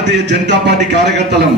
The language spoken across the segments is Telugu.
భారతీయ జనతా పార్టీ కార్యకర్తలం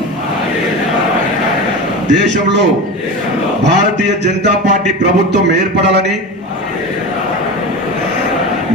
దేశంలో భారతీయ జనతా పార్టీ ప్రభుత్వం ఏర్పడాలని,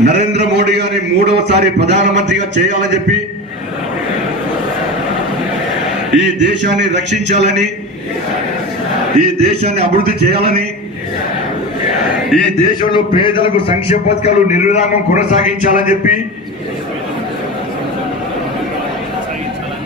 నరేంద్ర మోడీ గారిని మూడవసారి ప్రధానమంత్రిగా చేయాలని చెప్పి, ఈ దేశాన్ని రక్షించాలని, ఈ దేశాన్ని అభివృద్ధి చేయాలని, ఈ దేశంలో పేదలకు సంక్షేమ పథకాలు నిర్విరామం కొనసాగించాలని చెప్పి,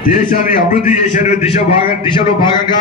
దేశాన్ని అభివృద్ధి చేసే దిశలో భాగంగా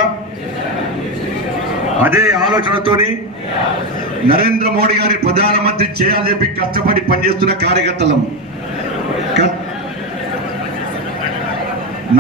అదే ఆలోచనతోని నరేంద్ర మోడీ గారిని ప్రధానమంత్రి చేయాలని చెప్పి కష్టపడి పనిచేస్తున్న కార్యకర్తలం.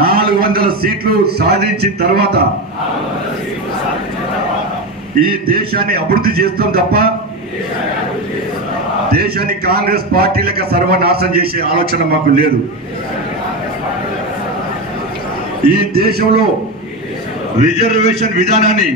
400 సీట్లు సాధించిన తర్వాత ఈ దేశాన్ని అభివృద్ధి చేస్తాం తప్ప దేశాన్ని కాంగ్రెస్ పార్టీలకు సర్వనాశనం చేసే ఆలోచన మాకు లేదు. ఈ దేశంలో రిజర్వేషన్ విధానాన్ని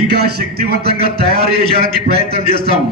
ఇంకా శక్తివంతంగా తయారు చేయడానికి ప్రయత్నం చేస్తాం.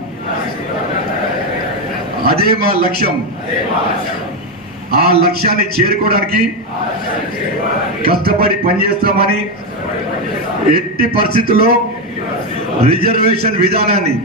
అదే మా లక్ష్యం. ఆ లక్ష్యాన్ని చేరుకోవడానికి కష్టపడి పనిచేస్తామని, ఎట్టి పరిస్థితుల్లో రిజర్వేషన్ విధానాన్ని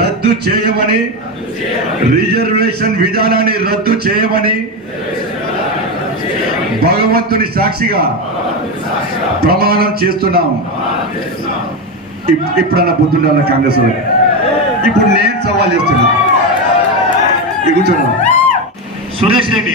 రద్దు చేయమని, రిజర్వేషన్ విధానాన్ని రద్దు చేయమని భగవంతుని సాక్షిగా ప్రమాణం చేస్తున్నాం. ఇప్పుడన్నా బుద్ధుండాల కాంగ్రెస్ వాళ్ళు. ఇప్పుడు నేను సవాల్ చేస్తున్నా. కూర్చోండి. సురేష్ రెడ్డి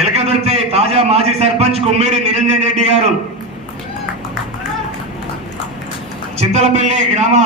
ఎలకదుర్తి తాజా మాజీ సర్పంచ్ కొమ్మిడి నిరంజన్ రెడ్డి గారు, చింతలపల్లి గ్రామ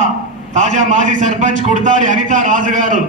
తాజా మాజీ సర్పంచ్ కుడతాడి అనిత రాజు గారు,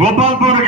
గోపాల్పూర్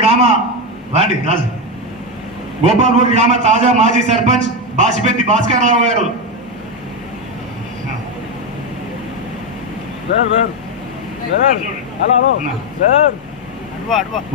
గ్రామ తాజా మాజీ సర్పంచ్ బాసిపెద్ది భాస్కర్ రావు గారు,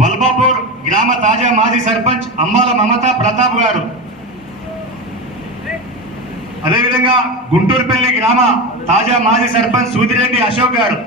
వల్బాపూర్ గ్రామ తాజా మాజీ సర్పంచ్ అమ్మాల మమతా ప్రతాప్ గారు, అదేవిధంగా గుంటూరుపల్లి గ్రామ తాజా మాజీ సర్పంచ్ సూదిరెడ్డి అశోక్ గారు,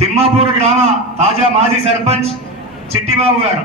తిమ్మాపూర్ గ్రామ తాజా మాజీ సర్పంచ్ చిట్టిబాబు గారు,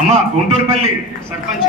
అమ్మ గుంటూరుపల్లి సర్పంచ్,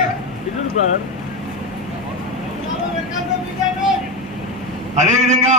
అదేవిధంగా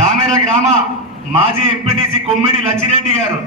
దామెర గ్రామ మాజీ ఎంపీటీసీ కొమ్మిడి లచ్చిరెడ్డి గారు,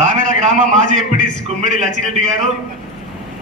దామెర గ్రామ మాజీ ఎంపీటీసీ కొమ్మిడి లచ్చిరెడ్డి గారు,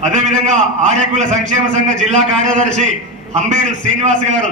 అదేవిధంగా ఆర్యకుల సంక్షేమ సంఘ జిల్లా కార్యదర్శి అంబీరు శ్రీనివాస్ గారు,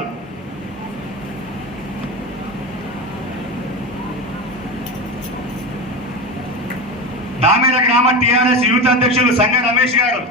దామెర గ్రామ టిఆర్ఎస్ యూత్ అధ్యక్షులు సంగ రమేష్ గారు,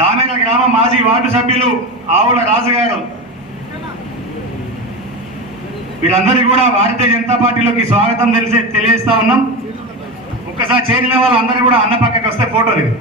దామెర గ్రామ మాజీ వార్డు సభ్యులు ఆవుల రాజు గారు, వీరందరికీ కూడా భారతీయ జనతా పార్టీలోకి స్వాగతం తెలియజేస్తా ఉన్నాం. ఒక్కసారి చేరిన వాళ్ళందరూ కూడా అన్న పక్కకి వస్తే ఫోటో దిగు.